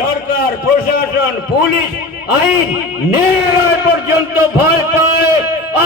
সরকার, প্রশাসন, পুলিশ, আইন ন্যায় পর্যন্ত ভয় পায়।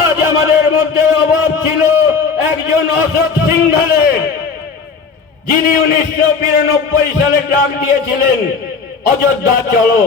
আজ আমাদের মধ্যে অভাব ছিল একজন অশোক সিংঘলের, যিনি 1992 সালে ডাক দিয়েছিলেন অযোধ্যা চলো।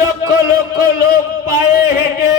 লক্ষ লক্ষ লোক পায়ে হেঁটে,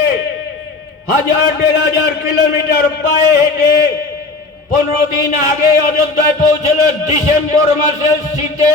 1000-1500 কিলোমিটার পায়ে হেঁটে 15 দিন আগে অযোধ্যায় পৌঁছল। ডিসেম্বর মাসের শীতে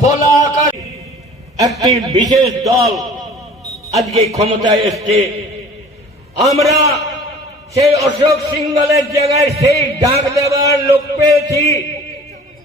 খোলা আকাশ একটি বিশেষ দল আজকে ক্ষমতায় এসছে। আমরা সেই অশোক সিংঘলের জায়গায় সেই ডাক দেওয়ার লোক পেয়েছি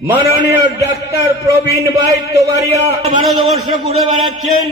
মাননীয় ডাক্তার প্রবীণ ভাই তোবারিয়া। ভারতবর্ষ ঘুরে বেড়াচ্ছেন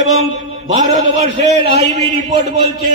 এবং ভারতবর্ষের আইবি রিপোর্ট বলছে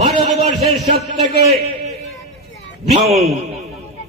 ভারতবর্ষের সব থেকে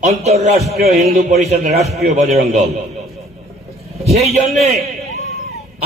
অন্তর্রাষ্ট্রীয় হিন্দু পরিষদ, রাষ্ট্রীয় বজরং দল। সেই জন্যে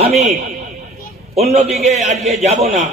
আমি অন্যদিকে আজকে যাব না।